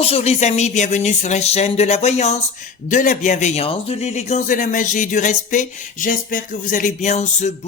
Bonjour les amis, bienvenue sur la chaîne de la voyance, de la bienveillance, de l'élégance, de la magie et du respect. J'espère que vous allez bien en cette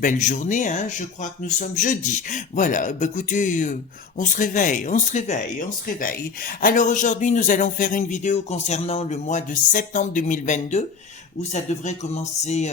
belle journée, hein. Je crois que nous sommes jeudi. Voilà, bah écoutez, on se réveille, on se réveille, on se réveille. Alors aujourd'hui, nous allons faire une vidéo concernant le mois de septembre 2022, où ça devrait commencer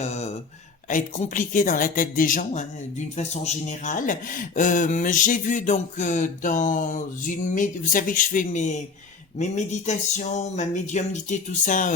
à être compliqué dans la tête des gens, hein, d'une façon générale. J'ai vu donc vous savez que je fais mes méditations, ma médiumnité, tout ça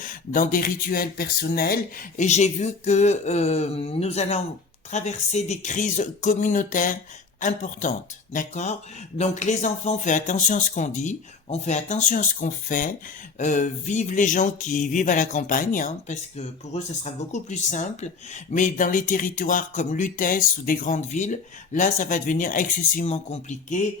dans des rituels personnels, et j'ai vu que nous allons traverser des crises communautaires importantes, d'accord? Donc les enfants, on fait attention à ce qu'on dit, on fait attention à ce qu'on fait, vive les gens qui vivent à la campagne, hein, parce que pour eux, ça sera beaucoup plus simple, mais dans les territoires comme Lutèce ou des grandes villes, là, ça va devenir excessivement compliqué.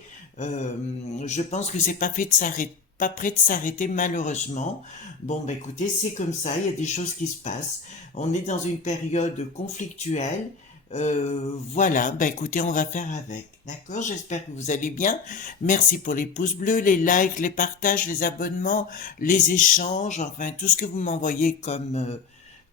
Je pense que c'est pas prêt de s'arrêter malheureusement. Bon, ben écoutez, c'est comme ça, il y a des choses qui se passent. On est dans une période conflictuelle. Voilà, ben écoutez, on va faire avec. D'accord? J'espère que vous allez bien. Merci pour les pouces bleus, les likes, les partages, les abonnements, les échanges, enfin tout ce que vous m'envoyez comme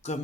des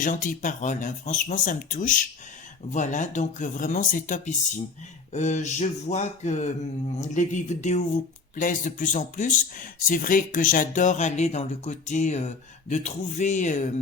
gentilles paroles, hein. Franchement, ça me touche. Voilà, donc vraiment, c'est top ici. Je vois que les vidéos vous plaisent de plus en plus. C'est vrai que j'adore aller dans le côté de trouver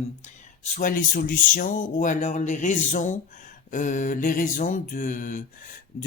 soit les solutions ou alors les raisons de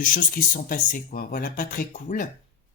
choses qui se sont passées, quoi. Voilà, pas très cool.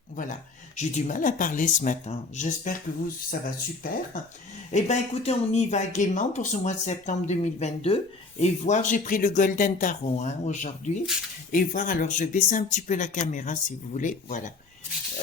Voilà. J'ai du mal à parler ce matin. J'espère que vous, ça va super. Eh ben, écoutez, on y va gaiement pour ce mois de septembre 2022 et voir, j'ai pris le Golden Tarot, hein, aujourd'hui, et voir, alors je vais baisser un petit peu la caméra si vous voulez, voilà.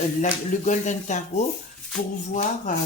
Le Golden Tarot pour voir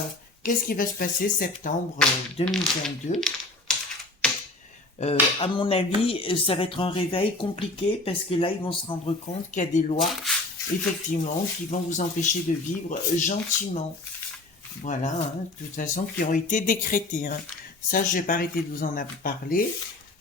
qu'est-ce qui va se passer septembre 2022. À mon avis, ça va être un réveil compliqué parce que là, ils vont se rendre compte qu'il y a des lois, effectivement, qui vont vous empêcher de vivre gentiment. Voilà, hein, de toute façon, qui ont été décrétées, hein. Ça, je vais pas arrêter de vous en parler.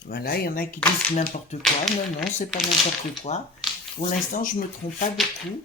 Voilà, il y en a qui disent n'importe quoi. Non, non, c'est pas n'importe quoi. Pour l'instant, je me trompe pas beaucoup.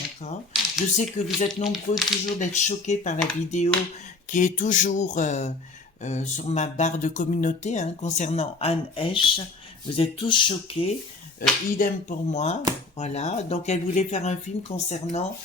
D'accord. Je sais que vous êtes nombreux toujours d'être choqués par la vidéo qui est toujours sur ma barre de communauté, hein, concernant Anne Heche. Vous êtes tous choqués. Idem pour moi. Voilà. Donc, elle voulait faire un film concernant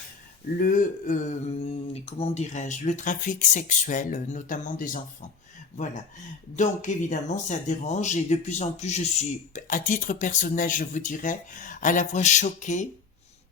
comment dirais-je, le trafic sexuel, notamment des enfants. Voilà. Donc, évidemment, ça dérange et de plus en plus, je suis, à titre personnel, je vous dirais, à la fois choquée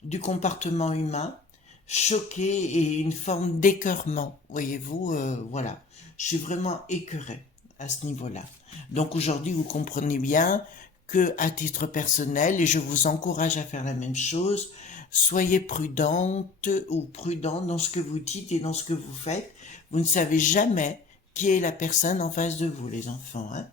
du comportement humain, choquée et une forme d'écœurement. Voyez-vous, voilà. Je suis vraiment écœurée à ce niveau-là. Donc, aujourd'hui, vous comprenez bien que, à titre personnel, et je vous encourage à faire la même chose, soyez prudente ou prudent dans ce que vous dites et dans ce que vous faites. Vous ne savez jamais qui est la personne en face de vous, les enfants, hein.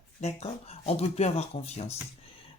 D'accord? On peut plus avoir confiance.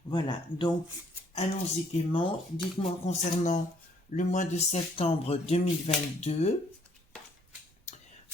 Voilà. Donc, allons-y gaiement. Dites-moi concernant le mois de septembre 2022,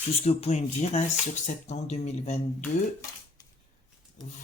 tout ce que vous pouvez me dire, hein, sur septembre 2022.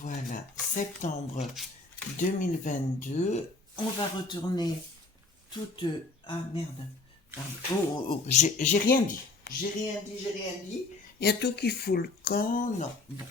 Voilà. Septembre 2022. On va retourner toute... Ah, merde. Pardon. Oh, j'ai rien dit. J'ai rien dit. Il y a tout qui fout le camp. Non. Bon.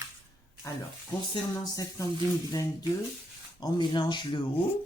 Alors, concernant septembre 2022, on mélange le haut.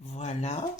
Voilà.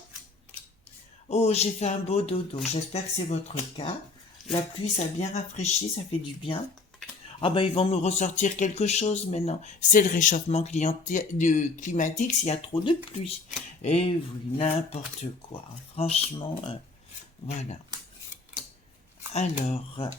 Oh, j'ai fait un beau dodo. J'espère que c'est votre cas. La pluie, ça a bien rafraîchi, ça fait du bien. Ah ben, ils vont nous ressortir quelque chose maintenant. C'est le réchauffement climatique s'il y a trop de pluie. Et oui, n'importe quoi. Franchement, voilà. Alors,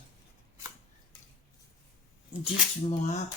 dites-moi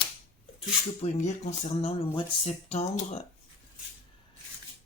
tout ce que vous pouvez me dire concernant le mois de septembre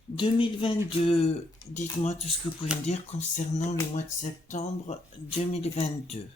2022. Dites-moi tout ce que vous pouvez me dire concernant le mois de septembre 2022.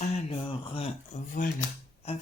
Alors, voilà. Hop.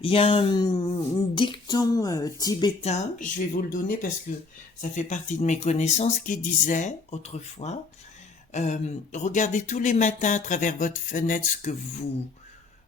Il y a un dicton tibétain, je vais vous le donner parce que ça fait partie de mes connaissances, qui disait autrefois, regardez tous les matins à travers votre fenêtre ce que vous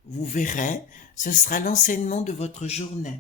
verrez, ce sera l'enseignement de votre journée.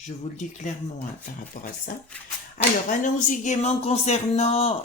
Je vous le dis clairement hein, par rapport à ça. Alors, allons-y gaiement concernant...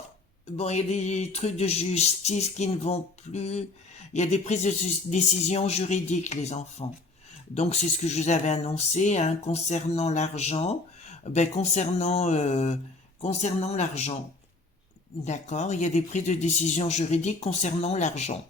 Bon, il y a des trucs de justice qui ne vont plus. Il y a des prises de décision juridiques, les enfants. Donc, c'est ce que je vous avais annoncé hein, concernant l'argent. Ben, concernant l'argent. D'accord, il y a des prises de décision juridiques concernant l'argent.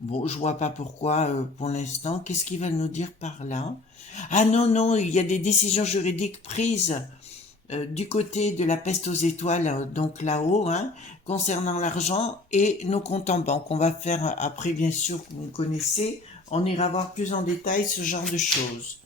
Bon, je vois pas pourquoi pour l'instant. Qu'est-ce qu'ils veulent nous dire par là? Ah non, non, il y a des décisions juridiques prises du côté de la peste aux étoiles, donc là-haut, hein, concernant l'argent et nos comptes en banque. On va faire après, bien sûr, vous connaissez, on ira voir plus en détail ce genre de choses.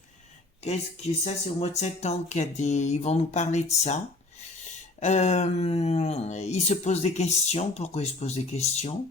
Qu'est-ce que ça? C'est au mois de septembre qu'il y a des, ils vont nous parler de ça. Ils se posent des questions. Pourquoi ils se posent des questions?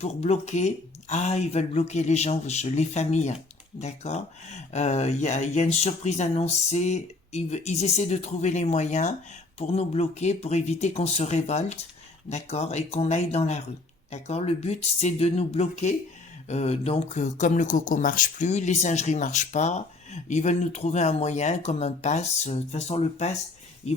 Pour bloquer. Ah, ils veulent bloquer les gens, les familles. D'accord. Il y a une surprise annoncée. Ils essaient de trouver les moyens pour nous bloquer, pour éviter qu'on se révolte, d'accord, et qu'on aille dans la rue. D'accord. Le but, c'est de nous bloquer. Comme le coco marche plus, les singeries marchent pas, ils veulent nous trouver un moyen, comme un pass. De toute façon, le pass, ils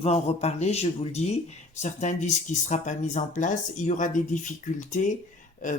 vont en reparler, je vous le dis. Certains disent qu'il ne sera pas mis en place. Il y aura des difficultés,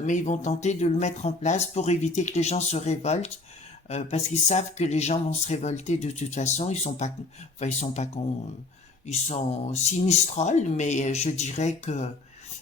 mais ils vont tenter de le mettre en place pour éviter que les gens se révoltent. Parce qu'ils savent que les gens vont se révolter de toute façon. Ils sont pas cons, ils sont sinistrolles, mais je dirais que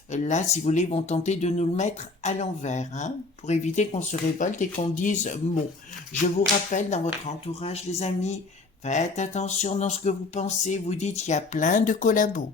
là, si vous voulez, ils vont tenter de nous le mettre à l'envers, hein, pour éviter qu'on se révolte et qu'on dise mot. Je vous rappelle dans votre entourage, les amis, faites attention dans ce que vous pensez. Vous dites qu'il y a plein de collabos.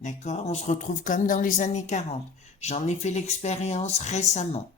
D'accord? On se retrouve comme dans les années 40. J'en ai fait l'expérience récemment.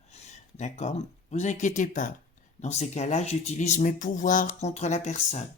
D'accord? Vous inquiétez pas. Dans ces cas-là, j'utilise mes pouvoirs contre la personne.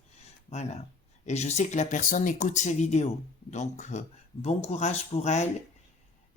Voilà. Et je sais que la personne écoute ces vidéos. Donc, bon courage pour elle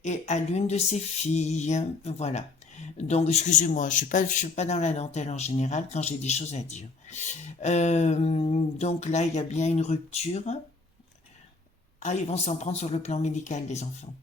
et à l'une de ses filles. Voilà. Donc, excusez-moi, je suis pas dans la dentelle en général quand j'ai des choses à dire. Donc là, il y a bien une rupture. Ah, ils vont s'en prendre sur le plan médical, les enfants.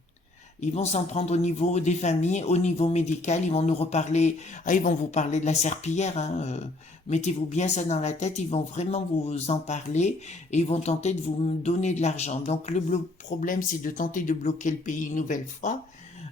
Ils vont s'en prendre au niveau des familles, au niveau médical, ils vont nous reparler, ah, ils vont vous parler de la serpillière, hein, mettez-vous bien ça dans la tête, ils vont vraiment vous en parler et ils vont tenter de vous donner de l'argent. Donc le problème, c'est de tenter de bloquer le pays une nouvelle fois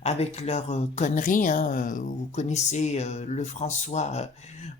avec leurs conneries, hein, vous connaissez le François,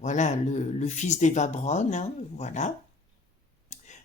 voilà, le fils d'Eva Braun, hein, voilà.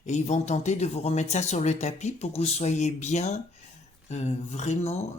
Et ils vont tenter de vous remettre ça sur le tapis pour que vous soyez bien vraiment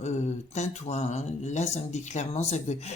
tintouin. Hein. Là, ça me dit clairement,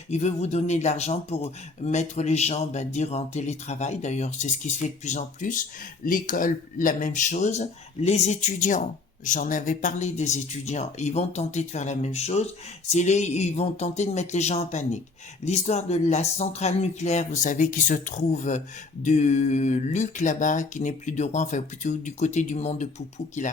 il veut vous donner de l'argent pour mettre les gens, dire en télétravail. D'ailleurs, c'est ce qui se fait de plus en plus. L'école, la même chose. Les étudiants, j'en avais parlé des étudiants, ils vont tenter de faire la même chose. Ils vont tenter de mettre les gens en panique. L'histoire de la centrale nucléaire, vous savez, qui se trouve de Luc là-bas, qui n'est plus de roi, enfin plutôt du côté du monde de Poupou qu'il a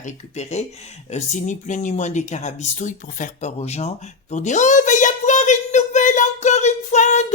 récupéré, c'est ni plus ni moins des carabistouilles pour faire peur aux gens, pour dire « Oh, il va y avoir une nouvelle, encore une fois, un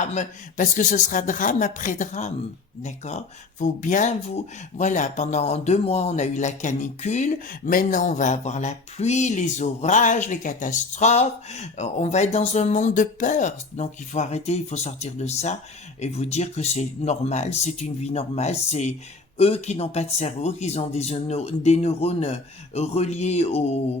drame !» Parce que ce sera drame après drame. D'accord? Faut bien vous... Voilà, pendant 2 mois, on a eu la canicule. Maintenant, on va avoir la pluie, les orages, les catastrophes. On va être dans un monde de peur. Donc, il faut arrêter, il faut sortir de ça et vous dire que c'est normal, c'est une vie normale. C'est eux qui n'ont pas de cerveau, qui ont des neurones reliés aux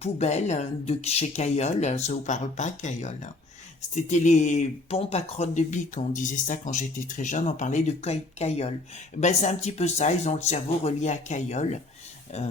poubelles de chez Caillol. Ça vous parle pas, Caillol, hein? C'était les pompes à crotte de bique, on disait ça quand j'étais très jeune, on parlait de caillol. Ben c'est un petit peu ça, ils ont le cerveau relié à caillol.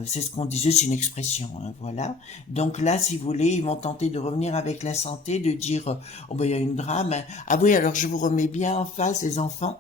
C'est ce qu'on disait, c'est une expression, hein, voilà. Donc là, si vous voulez, ils vont tenter de revenir avec la santé, de dire, oh ben il y a une drame. Hein. Ah oui, alors je vous remets bien en face, les enfants.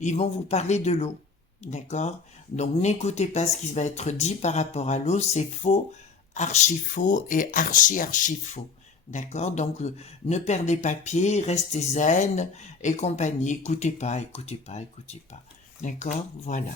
Ils vont vous parler de l'eau, d'accord? Donc n'écoutez pas ce qui va être dit par rapport à l'eau, c'est faux, archi faux et archi faux. D'accord? Donc, ne perdez pas pied, restez zen et compagnie. Écoutez pas, écoutez pas, écoutez pas. D'accord? Voilà.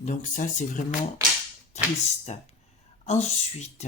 Donc, ça, c'est vraiment triste. Ensuite,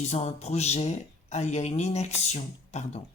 ils ont un projet. Ah, il y a une inaction, pardon.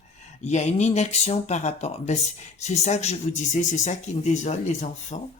Il y a une inaction par rapport... Ben, c'est ça que je vous disais, c'est ça qui me désole, les enfants.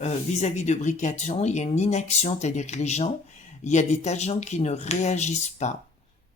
Vis-à-vis de Brication, il y a une inaction, c'est-à-dire que les gens, il y a des tas de gens qui ne réagissent pas.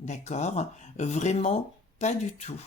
D'accord? Vraiment pas du tout.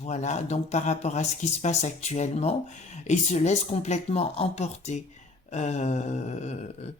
Voilà, donc par rapport à ce qui se passe actuellement, ils se laissent complètement emporter. euh,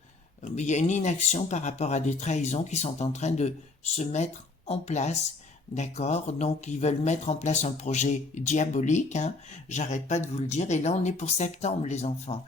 il y a une inaction par rapport à des trahisons qui sont en train de se mettre en place. D'accord? Donc, ils veulent mettre en place un projet diabolique, hein. J'arrête pas de vous le dire. Et là, on est pour septembre, les enfants.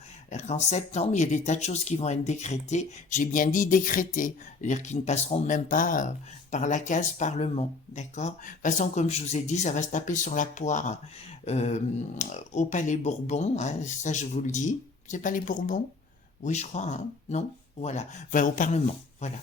En septembre, il y a des tas de choses qui vont être décrétées. J'ai bien dit décrétées. C'est-à-dire qu'ils ne passeront même pas par la case Parlement. D'accord? De toute façon, comme je vous ai dit, ça va se taper sur la poire euh, au Palais Bourbon, hein. Ça, je vous le dis. C'est Palais Bourbon? Oui, je crois, hein? Non? Voilà. Enfin, au Parlement. Voilà.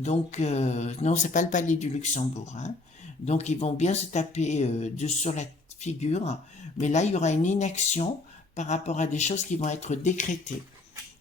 Non, c'est pas le Palais du Luxembourg, hein. Donc, ils vont bien se taper sur la figure. Mais là, il y aura une inaction par rapport à des choses qui vont être décrétées.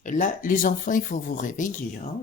Là, les enfants, il faut vous réveiller, hein.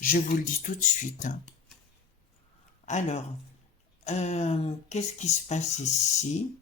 Je vous le dis tout de suite, hein. Alors, qu'est-ce qui se passe ici?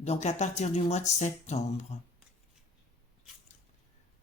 Donc, à partir du mois de septembre,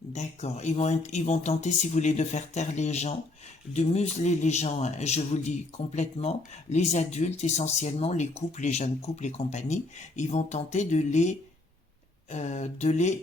d'accord. Ils vont tenter, si vous voulez, de faire taire les gens, de museler les gens, hein, je vous le dis complètement, les adultes, essentiellement, les couples, les jeunes couples et compagnie, ils vont tenter de les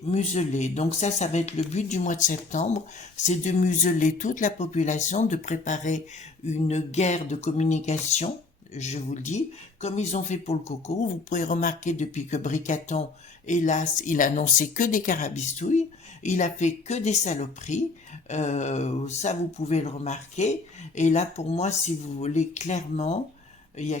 museler. Donc ça va être le but du mois de septembre, c'est de museler toute la population, de préparer une guerre de communication, je vous le dis, comme ils ont fait pour le coco. Vous pouvez remarquer depuis que Bricaton, hélas, il a annoncé que des carabistouilles, il a fait que des saloperies, ça vous pouvez le remarquer. Et là, pour moi, si vous voulez clairement, il y a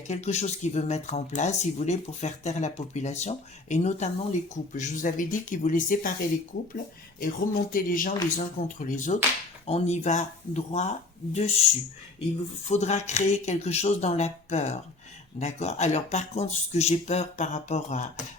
quelque chose qu'il veut mettre en place, il voulait pour faire taire la population, et notamment les couples. Je vous avais dit qu'il voulait séparer les couples et remonter les gens les uns contre les autres. On y va droit dessus. Il faudra créer quelque chose dans la peur. D'accord? Alors, par contre, ce que j'ai peur par rapport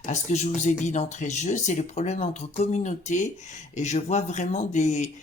à ce que je vous ai dit d'entrée de jeu, c'est le problème entre communautés, et je vois vraiment des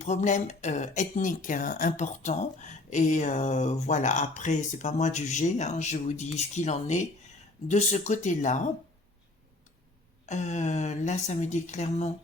problèmes ethniques, hein, importants. Et voilà, après, c'est pas moi de juger, hein, je vous dis ce qu'il en est. De ce côté-là, là, ça me dit clairement,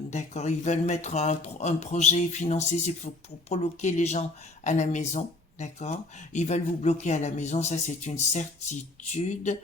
d'accord, ils veulent mettre un projet financier, c'est pour bloquer les gens à la maison, d'accord. Ils veulent vous bloquer à la maison, ça c'est une certitude.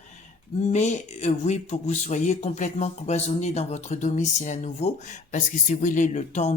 Mais oui, pour que vous soyez complètement cloisonné dans votre domicile à nouveau, parce que si vous voulez le temps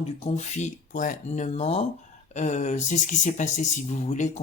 du confinement, c'est ce qui s'est passé, si vous voulez,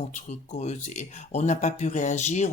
on n'a pas pu réagir,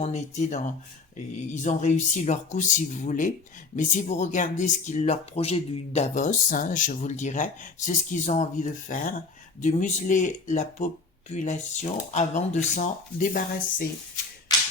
ils ont réussi leur coup, si vous voulez, mais si vous regardez leur projet du Davos, hein, je vous le dirai, c'est ce qu'ils ont envie de faire, de museler la population avant de s'en débarrasser.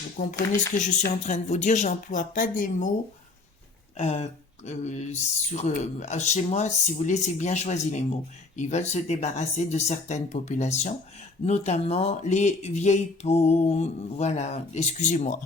Vous comprenez ce que je suis en train de vous dire? J'emploie pas des mots euh, chez moi, si vous voulez, c'est bien choisi les mots. Ils veulent se débarrasser de certaines populations, notamment les vieilles peaux. Voilà, excusez-moi.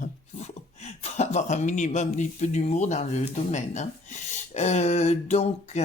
Faut avoir un minimum, un peu d'humour dans le domaine, hein. Donc,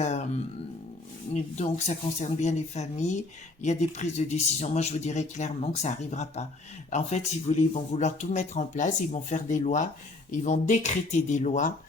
ça concerne bien les familles. Il y a des prises de décision. Moi, je vous dirais clairement que ça n'arrivera pas. En fait, si vous voulez, ils vont vouloir tout mettre en place. Ils vont faire des lois. Ils vont décréter des lois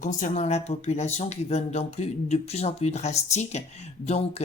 concernant la population qui vont de plus en plus drastiques. Donc,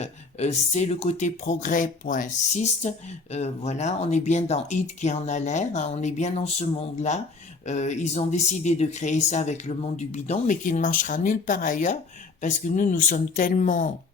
c'est le côté progrès.siste. Voilà, on est bien dans Hit qui en a l'air. Hein, on est bien dans ce monde-là. Ils ont décidé de créer ça avec le monde du bidon, mais qui ne marchera nulle part ailleurs, parce que nous sommes tellement...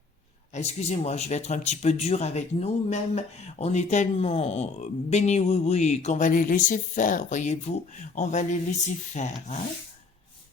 Excusez-moi, je vais être un petit peu dur avec nous, même on est tellement béni oui oui qu'on va les laisser faire, voyez-vous, on va les laisser faire, hein.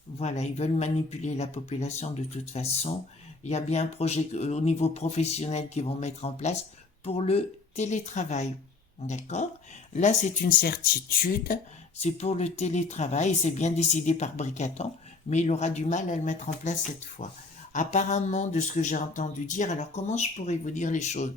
Voilà, ils veulent manipuler la population de toute façon. Il y a bien un projet au niveau professionnel qu'ils vont mettre en place pour le télétravail. D'accord? Là, c'est une certitude. C'est pour le télétravail. C'est bien décidé par Bricaton, mais il aura du mal à le mettre en place cette fois. Apparemment, de ce que j'ai entendu dire, alors comment je pourrais vous dire les choses?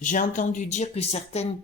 J'ai entendu dire que certaines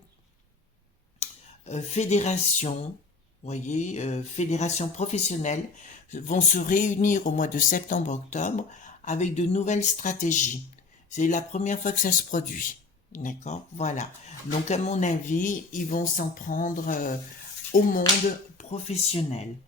fédérations, voyez, fédérations professionnelles vont se réunir au mois de septembre-octobre avec de nouvelles stratégies. C'est la première fois que ça se produit. D'accord? Voilà. Donc, à mon avis, ils vont s'en prendre au monde professionnel.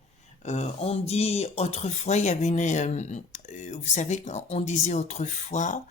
On dit autrefois, il y avait vous savez, on disait autrefois,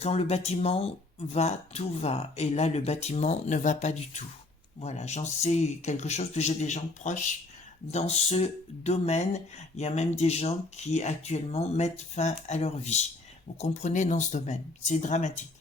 quand le bâtiment va, tout va. Et là, le bâtiment ne va pas du tout. Voilà, j'en sais quelque chose, que j'ai des gens proches dans ce domaine. Il y a même des gens qui actuellement mettent fin à leur vie. Vous comprenez, dans ce domaine, c'est dramatique.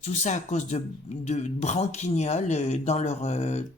Tout ça à cause de branquignoles dans leur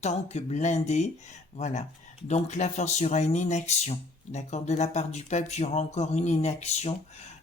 tank blindé. Voilà. Donc la force, il y aura une inaction. D'accord? De la part du peuple, il y aura encore une inaction.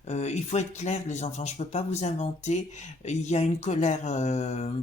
Il faut être clair, les enfants. Je peux pas vous inventer. Il y a une colère.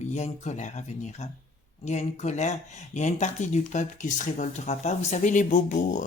Il y a une colère à venir. Hein. Il y a une colère. Il y a une partie du peuple qui se révoltera pas. Vous savez, les bobos,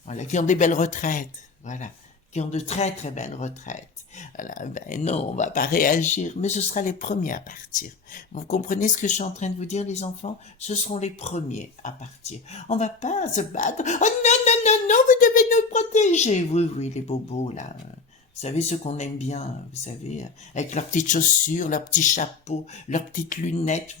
voilà, qui ont des belles retraites. Voilà. Qui ont de très très belles retraites. Voilà, ben non, on va pas réagir, mais ce sera les premiers à partir. Vous comprenez ce que je suis en train de vous dire, les enfants? Ce seront les premiers à partir. On va pas se battre. Oh non, non, non, non, vous devez nous protéger. Oui, oui, les bobos, là. Vous savez, ceux qu'on aime bien, vous savez, avec leurs petites chaussures, leurs petits chapeaux, leurs petites lunettes, vous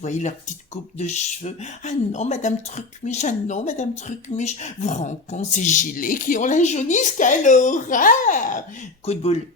voyez, leurs petites coupes de cheveux. Ah non, Madame Trucmuche, ah non, Madame Trucmuche, vous rendez compte ces gilets qui ont la jaunisse, quelle horreur! Coup de boule.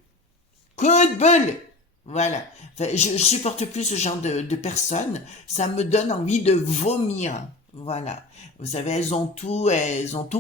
Coup de boule! Voilà. Enfin, je supporte plus ce genre de personnes. Ça me donne envie de vomir. Voilà. Vous savez, elles ont tout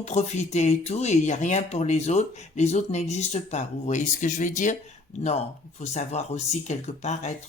profité et tout, et il n'y a rien pour les autres. Les autres n'existent pas. Vous voyez ce que je veux dire? Non. Il faut savoir aussi quelque part être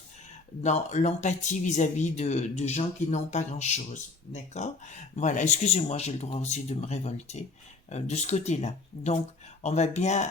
dans l'empathie vis-à-vis de gens qui n'ont pas grand-chose. D'accord? Voilà. Excusez-moi, j'ai le droit aussi de me révolter de ce côté-là. Donc, on va bien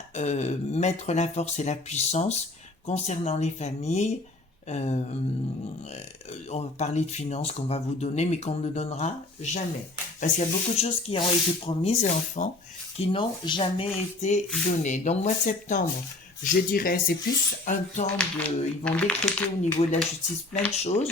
mettre la force et la puissance concernant les familles. On va parler de finances qu'on va vous donner, mais qu'on ne donnera jamais. Parce qu'il y a beaucoup de choses qui ont été promises, enfants, qui n'ont jamais été données. Donc, mois de septembre, je dirais, c'est plus un temps de... Ils vont décréter au niveau de la justice plein de choses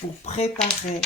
pour préparer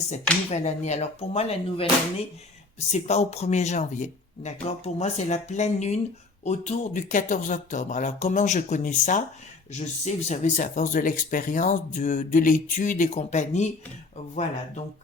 cette nouvelle année. Alors, pour moi, la nouvelle année, c'est pas au 1er janvier. D'accord? Pour moi, c'est la pleine lune autour du 14 octobre. Alors, comment je connais ça? Je sais, vous savez, c'est à force de l'expérience, de l'étude et compagnie. Voilà, donc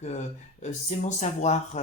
c'est mon savoir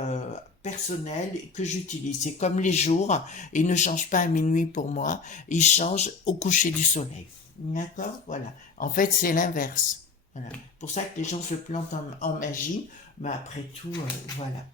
personnel que j'utilise. C'est comme les jours, ils ne changent pas à minuit pour moi, ils changent au coucher du soleil. D'accord? Voilà. En fait, c'est l'inverse. Voilà. Pour ça que les gens se plantent en magie, mais après tout, voilà.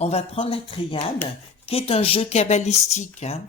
On va prendre la triade, qui est un jeu kabbalistique, hein,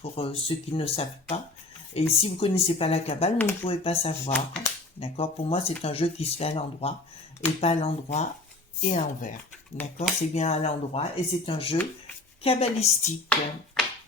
pour ceux qui ne savent pas. Et si vous ne connaissez pas la Kabbale, vous ne pouvez pas savoir. D'accord? Pour moi, c'est un jeu qui se fait à l'endroit, et pas à l'endroit et à l'envers. D'accord? C'est bien à l'endroit, et c'est un jeu kabbalistique.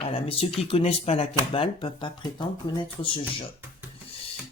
Voilà, mais ceux qui ne connaissent pas la Kabbale ne peuvent pas prétendre connaître ce jeu.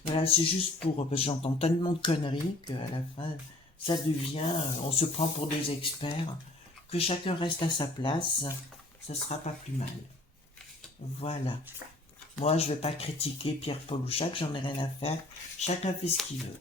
Voilà, c'est juste pour... Parce que j'entends tellement de conneries qu'à la fin, ça devient... on se prend pour des experts. Que chacun reste à sa place, ça sera pas plus mal. Voilà. Moi, je vais pas critiquer Pierre-Paul ou Jacques, j'en ai rien à faire. Chacun fait ce qu'il veut.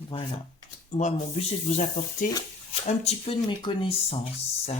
Voilà. Moi, mon but, c'est de vous apporter un petit peu de mes connaissances.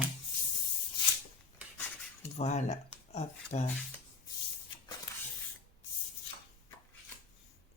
Voilà. Hop.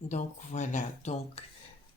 Donc, voilà. Donc,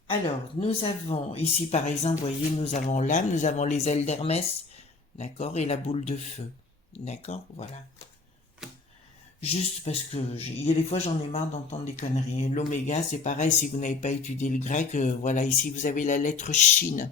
alors, nous avons, ici, par exemple, vous voyez, nous avons l'âme, nous avons les ailes d'Hermès, d'accord, et la boule de feu. D'accord, voilà. Juste parce que il y a des fois j'en ai marre d'entendre des conneries. L'oméga, c'est pareil, si vous n'avez pas étudié le grec, voilà, ici vous avez la lettre shin,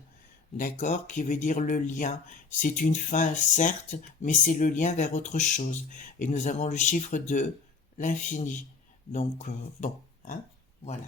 d'accord, qui veut dire le lien. C'est une fin, certes, mais c'est le lien vers autre chose. Et nous avons le chiffre de l'infini. Donc, bon, hein, voilà.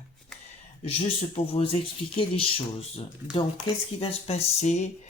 Juste pour vous expliquer les choses. Donc, qu'est-ce qui va se passer?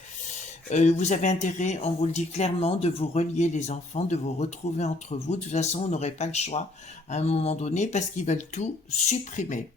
Vous avez intérêt, on vous le dit clairement, de vous relier les enfants, de vous retrouver entre vous. De toute façon, vous n'aurez pas le choix à un moment donné parce qu'ils veulent tout supprimer.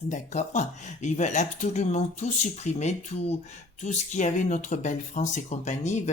D'accord? Ils veulent absolument tout supprimer, tout ce qui avait notre belle France et compagnie.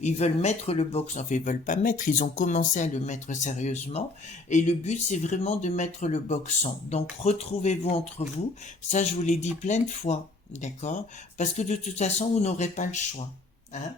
Ils veulent mettre le box. Enfin, ils veulent pas mettre. Ils ont commencé à le mettre sérieusement. Et le but, c'est vraiment de mettre le boxon. Donc, retrouvez-vous entre vous. Ça, je vous l'ai dit plein de fois. D'accord? Parce que de toute façon, vous n'aurez pas le choix. Hein?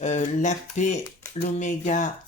La paix, l'oméga,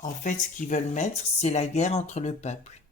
en fait, ce qu'ils veulent mettre, c'est la guerre entre le peuple.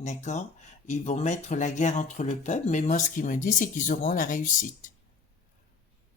D'accord? Ils vont mettre la guerre entre le peuple, mais moi, ce qu'ils me disent, c'est qu'ils auront la réussite.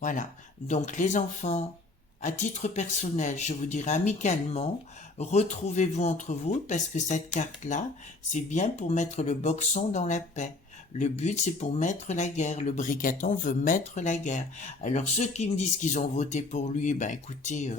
Voilà. Donc, les enfants, à titre personnel, je vous dirais amicalement, retrouvez-vous entre vous, parce que cette carte-là, c'est bien pour mettre le boxon dans la paix. Le but, c'est pour mettre la guerre. Le bricaton veut mettre la guerre. Alors, ceux qui me disent qu'ils ont voté pour lui, ben écoutez,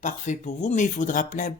parfait pour vous, mais il faudra pas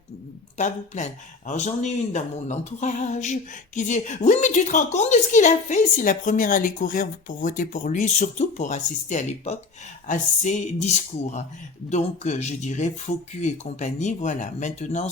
vous plaindre. Alors, j'en ai une dans mon entourage qui dit, oui, mais tu te rends compte de ce qu'il a fait? C'est la première à aller courir pour voter pour lui, surtout pour assister à l'époque à ses discours. Donc, je dirais, faux cul et compagnie, voilà. Maintenant,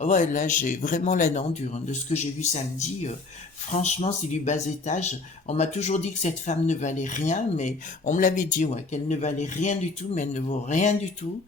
ouais, là, j'ai vraiment la dent dure, hein, de ce que j'ai vu samedi. Franchement, c'est du bas étage. On m'a toujours dit que cette femme ne valait rien, mais on me l'avait dit, ouais, qu'elle ne valait rien du tout, mais elle ne vaut rien du tout.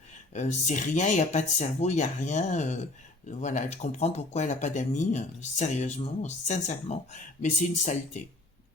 C'est rien, il n'y a pas de cerveau, il n'y a rien. Voilà, je comprends pourquoi elle n'a pas d'amis, sérieusement, sincèrement, mais c'est une saleté.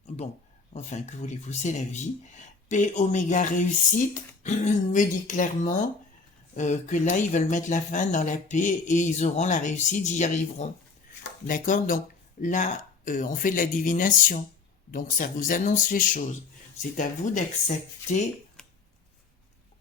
Bon, enfin, que voulez-vous, c'est la vie. P Oméga réussite me dit clairement que là, ils veulent mettre la fin dans la paix et ils auront la réussite, ils y arriveront. D'accord? Donc là, on fait de la divination. Donc ça vous annonce les choses. C'est à vous d'accepter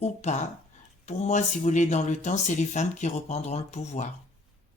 ou pas. Pour moi, si vous voulez, dans le temps, c'est les femmes qui reprendront le pouvoir.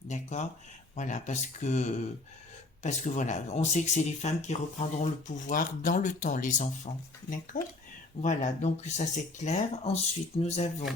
D'accord? Voilà, parce que voilà, on sait que c'est les femmes qui reprendront le pouvoir dans le temps, les enfants. D'accord? Voilà, donc ça c'est clair. Ensuite, nous avons...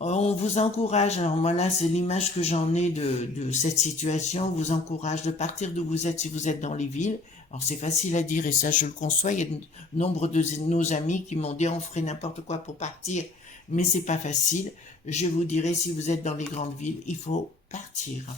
On vous encourage, alors moi là c'est l'image que j'en ai de cette situation, on vous encourage de partir d'où vous êtes si vous êtes dans les villes. Alors c'est facile à dire et ça je le conçois, il y a nombre de nos amis qui m'ont dit on ferait n'importe quoi pour partir, mais c'est pas facile. Je vous dirais si vous êtes dans les grandes villes, il faut partir.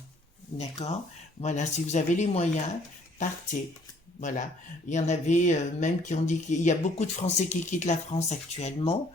D'accord? Voilà, si vous avez les moyens, partez. Voilà, il y en avait même qui ont dit qu'il y a beaucoup de Français qui quittent la France actuellement.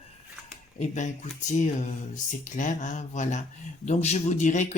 Eh bien, écoutez, c'est clair, hein, voilà. Donc, je vous dirais que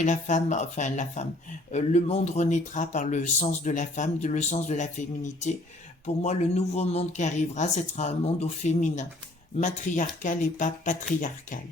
le monde renaîtra par le sens de la femme, le sens de la féminité. Pour moi, le nouveau monde qui arrivera, ce sera un monde au féminin, matriarcal et pas patriarcal.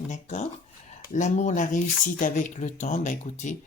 D'accord? L'amour, la réussite avec le temps, ben écoutez,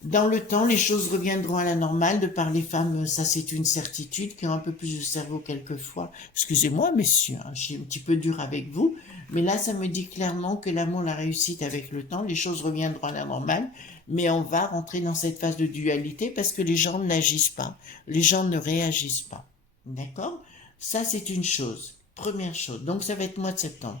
dans le temps, les choses reviendront à la normale. De par les femmes, ça c'est une certitude, qui ont un peu plus de cerveau quelquefois. Excusez-moi, messieurs, hein, je suis un petit peu dur avec vous, mais là, ça me dit clairement que l'amour, la réussite avec le temps, les choses reviendront à la normale, mais on va rentrer dans cette phase de dualité parce que les gens n'agissent pas, les gens ne réagissent pas. D'accord? Ça, c'est une chose. Première chose. Donc, ça va être mois de septembre.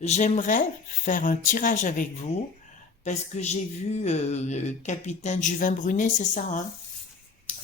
J'aimerais faire un tirage avec vous parce que j'ai vu Capitaine Juvin Brunet, c'est ça, hein?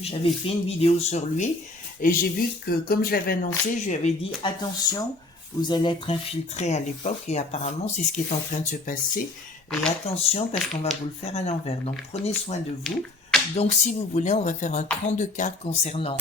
J'avais fait une vidéo sur lui et j'ai vu que, comme je l'avais annoncé, je lui avais dit attention, vous allez être infiltré à l'époque et apparemment c'est ce qui est en train de se passer. Et attention parce qu'on va vous le faire à l'envers. Donc prenez soin de vous. Donc si vous voulez, on va faire un 32 cartes concernant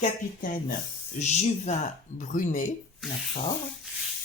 Capitaine Juvin Brunet, d'accord?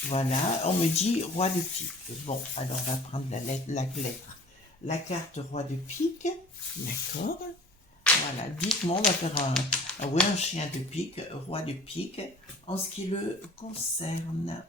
Voilà, on me dit roi de pique. Bon, alors on va prendre la carte roi de pique, d'accord? Voilà, dites-moi, on va faire un chien de pique, roi de pique, en ce qui le concerne.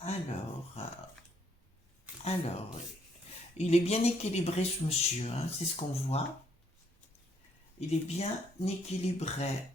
Alors, il est bien équilibré ce monsieur, hein, c'est ce qu'on voit. Il est bien équilibré.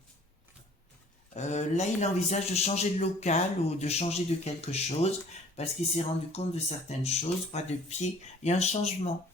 Là, il envisage de changer de local ou de changer de quelque chose parce qu'il s'est rendu compte de certaines choses. Pas de pied. Il y a un changement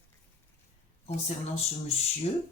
concernant ce monsieur.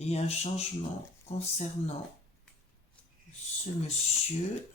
Il y a un changement concernant ce monsieur.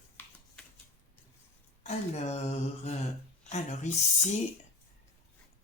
Alors ici,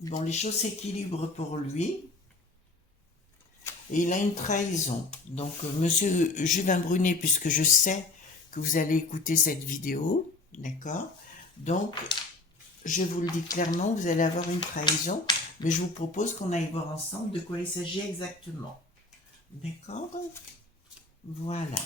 bon, les choses s'équilibrent pour lui. Et il a une trahison. Donc, monsieur Juvin Brunet, puisque je sais que vous allez écouter cette vidéo, d'accord? Donc, je vous le dis clairement, vous allez avoir une trahison, mais je vous propose qu'on aille voir ensemble de quoi il s'agit exactement. D'accord? Voilà.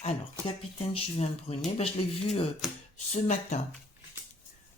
Alors, Capitaine Juvin Brunet, ben, je l'ai vu ce matin,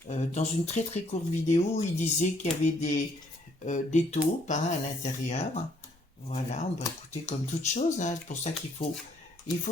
dans une très très courte vidéo où il disait qu'il y avait des taupes hein, à l'intérieur. Voilà, on va écouter comme toute chose. Hein, c'est pour ça qu'il faut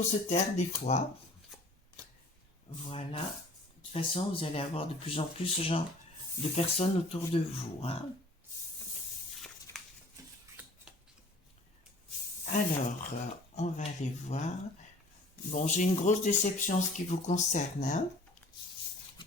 se taire des fois. Voilà. De toute façon, vous allez avoir de plus en plus ce genre de personnes autour de vous. Hein. Alors, on va aller voir. Bon, j'ai une grosse déception en ce qui vous concerne. Hein.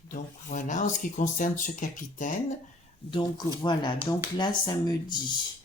Donc voilà, en ce qui concerne ce capitaine. Donc voilà, donc là ça me dit,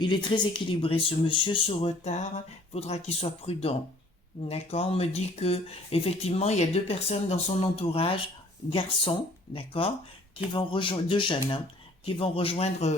Il est très équilibré, ce monsieur sous retard. Il faudra qu'il soit prudent. D'accord? On me dit que effectivement, il y a deux personnes dans son entourage, garçons, d'accord, qui vont rejoindre, deux jeunes, hein, qui vont rejoindre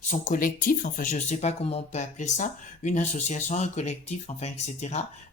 son collectif, enfin je ne sais pas comment on peut appeler ça, une association, un collectif, enfin etc.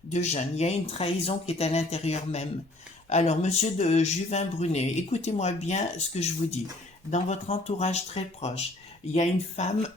De jeunes. Il y a une trahison qui est à l'intérieur même. Alors, monsieur de Juvin Brunet, écoutez-moi bien ce que je vous dis. Dans votre entourage très proche, il y a une femme,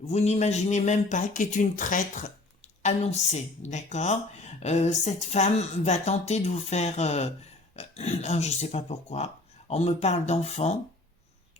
vous n'imaginez même pas, qui est une traître annoncée, d'accord. Cette femme va tenter de vous faire, je ne sais pas pourquoi, on me parle d'enfants,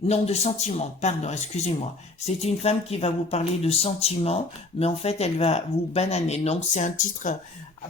non, de sentiments, pardon, excusez-moi. C'est une femme qui va vous parler de sentiments, mais en fait, elle va vous bananer. Donc, c'est un titre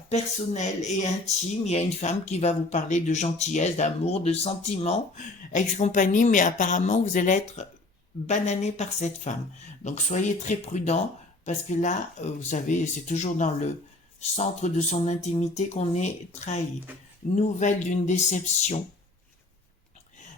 personnel et intime. Il y a une femme qui va vous parler de gentillesse, d'amour, de sentiments, ex-compagnie, mais apparemment, vous allez être banané par cette femme. Donc, soyez très prudent, parce que là, vous savez, c'est toujours dans le centre de son intimité qu'on est trahi. Nouvelle d'une déception.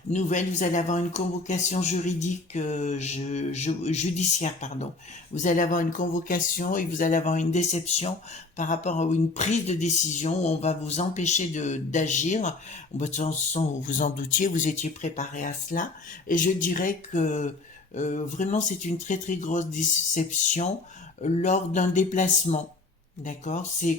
Nouvelle, vous allez avoir une convocation juridique, judiciaire, pardon. Vous allez avoir une convocation et vous allez avoir une déception par rapport à une prise de décision où on va vous empêcher d'agir. De toute façon, vous en doutiez, vous étiez préparé à cela. Et je dirais que vraiment, c'est une très très grosse déception lors d'un déplacement. D'accord? C'est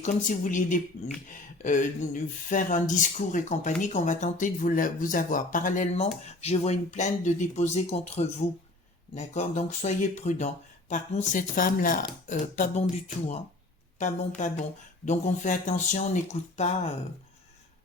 comme si vous vouliez faire un discours et compagnie qu'on va tenter de vous avoir. Parallèlement, je vois une plainte de déposer contre vous. D'accord? Donc, soyez prudents. Par contre, cette femme-là, pas bon du tout. Hein? Pas bon, pas bon. Donc, on fait attention, on n'écoute pas.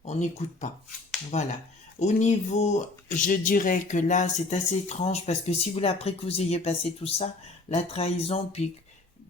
On n'écoute pas. Voilà. Au niveau, je dirais que là, c'est assez étrange parce que si vous, après que vous ayez passé tout ça, la trahison, puis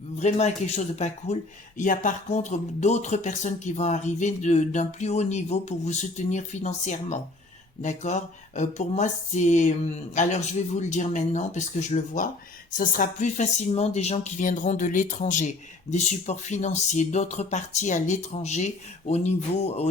vraiment quelque chose de pas cool. Il y a par contre d'autres personnes qui vont arriver d'un plus haut niveau pour vous soutenir financièrement. D'accord? Pour moi, c'est... Alors, je vais vous le dire maintenant parce que je le vois. Ça sera plus facilement des gens qui viendront de l'étranger, des supports financiers, d'autres parties à l'étranger, au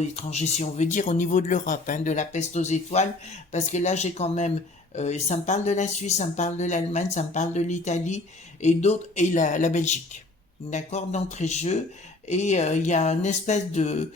étranger, si on veut dire, au niveau de l'Europe, hein, de la peste aux étoiles, parce que là, j'ai quand même... ça me parle de la Suisse, ça me parle de l'Allemagne, ça me parle de l'Italie et d'autres, et la Belgique. D'accord? D'entrée de jeu. Et il y a une espèce de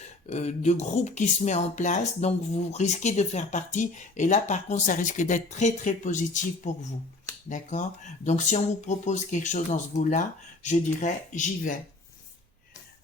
groupe qui se met en place, donc vous risquez de faire partie, et là par contre ça risque d'être très très positif pour vous, d'accord? Donc si on vous propose quelque chose dans ce goût-là, je dirais j'y vais.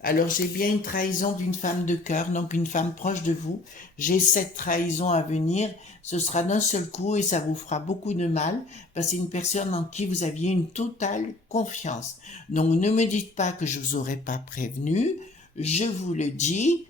Alors j'ai bien une trahison d'une femme de cœur, donc une femme proche de vous. J'ai cette trahison à venir, ce sera d'un seul coup et ça vous fera beaucoup de mal, parce que c'est une personne en qui vous aviez une totale confiance. Donc ne me dites pas que je vous aurais pas prévenu, je vous le dis,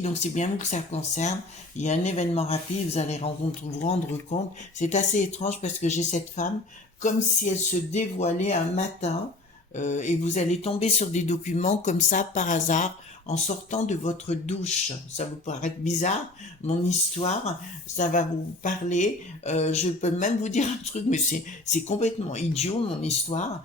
donc c'est bien que ça concerne, il y a un événement rapide, vous allez vous rendre compte, c'est assez étrange parce que j'ai cette femme comme si elle se dévoilait un matin, et vous allez tomber sur des documents comme ça par hasard en sortant de votre douche. Ça vous paraît bizarre, mon histoire, ça va vous parler. Je peux même vous dire un truc, mais c'est complètement idiot mon histoire.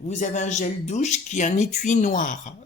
Vous avez un gel douche qui est un étui noir.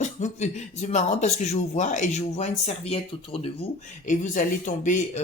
C'est marrant parce que je vous vois et je vous vois une serviette autour de vous et vous allez tomber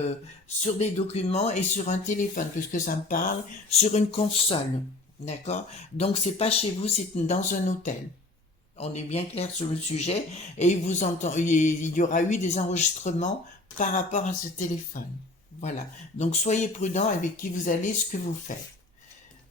sur des documents et sur un téléphone, puisque ça me parle, sur une console. D'accord? Donc, c'est pas chez vous, c'est dans un hôtel. On est bien clair sur le sujet et il y aura eu des enregistrements par rapport à ce téléphone. Voilà. Donc, soyez prudents avec qui vous allez, ce que vous faites.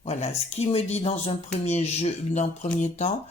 Voilà. Ce qui me dit dans un premier temps,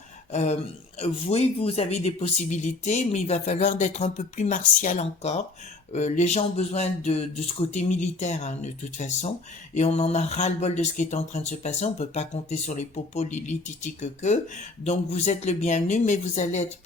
oui, vous avez des possibilités, mais il va falloir d'être un peu plus martial encore. Les gens ont besoin de ce côté militaire, hein, de toute façon, et on en a ras-le-bol de ce qui est en train de se passer. On peut pas compter sur les popos, lili, titi, que. Donc vous êtes le bienvenu, mais vous allez être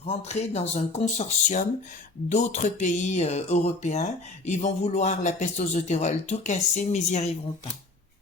rentrer dans un consortium d'autres pays européens. Ils vont vouloir la peste aux étoiles tout casser, mais ils n'y arriveront pas.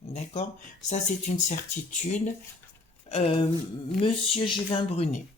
D'accord? Ça, c'est une certitude. Monsieur Juvin Brunet,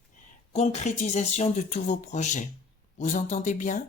concrétisation de tous vos projets. Vous entendez bien?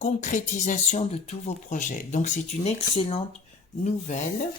Concrétisation de tous vos projets. Donc c'est une excellente nouvelle.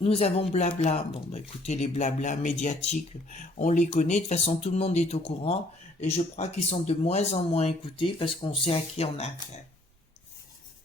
Nous avons blabla. Bon, bah, écoutez, les blabla médiatiques, on les connaît. De toute façon, tout le monde est au courant. Et je crois qu'ils sont de moins en moins écoutés parce qu'on sait à qui on a affaire.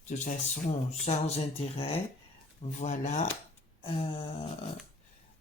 De toute façon, sans intérêt. Voilà. Euh,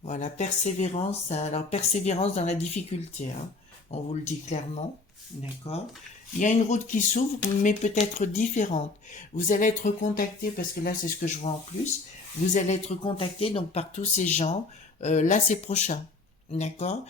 voilà, persévérance. Alors, persévérance dans la difficulté, hein. On vous le dit clairement. D'accord? Il y a une route qui s'ouvre, mais peut-être différente. Vous allez être contacté, parce que là, c'est ce que je vois en plus. Vous allez être contacté donc par tous ces gens. Là, c'est prochain. D'accord?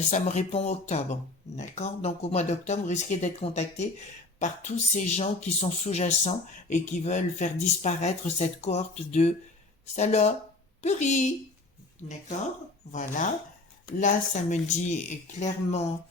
Ça me répond octobre. D'accord? Donc, au mois d'octobre, vous risquez d'être contacté par tous ces gens qui sont sous-jacents et qui veulent faire disparaître cette cohorte de saloperies. D'accord? Voilà. Là, ça me dit clairement,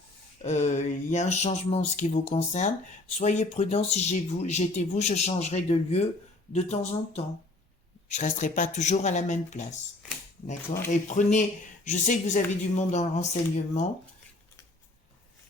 il y a un changement en ce qui vous concerne. Soyez prudent, si j'étais vous, je changerais de lieu de temps en temps. Je resterai pas toujours à la même place. D'accord? Et prenez, je sais que vous avez du monde dans le renseignement,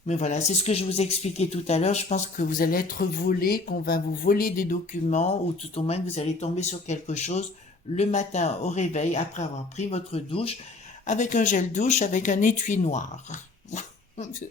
mais voilà, c'est ce que je vous expliquais tout à l'heure. Je pense que vous allez être volé, qu'on va vous voler des documents, ou tout au moins que vous allez tomber sur quelque chose le matin au réveil, après avoir pris votre douche, avec un gel douche, avec un étui noir.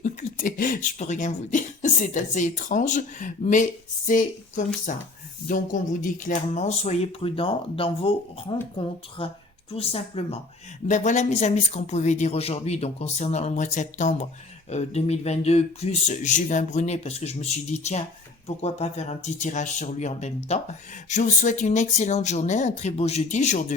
Écoutez, je peux rien vous dire, c'est assez étrange, mais c'est comme ça. Donc on vous dit clairement, soyez prudents dans vos rencontres, tout simplement. Ben voilà mes amis ce qu'on pouvait dire aujourd'hui, donc concernant le mois de septembre 2022, plus Juvin Brunet, parce que je me suis dit, tiens, pourquoi pas faire un petit tirage sur lui en même temps. Je vous souhaite une excellente journée, un très beau jeudi, jour de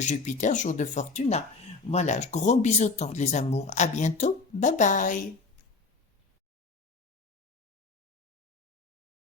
Jupiter, jour de Fortuna. Voilà, gros bisous les amours, à bientôt, bye bye.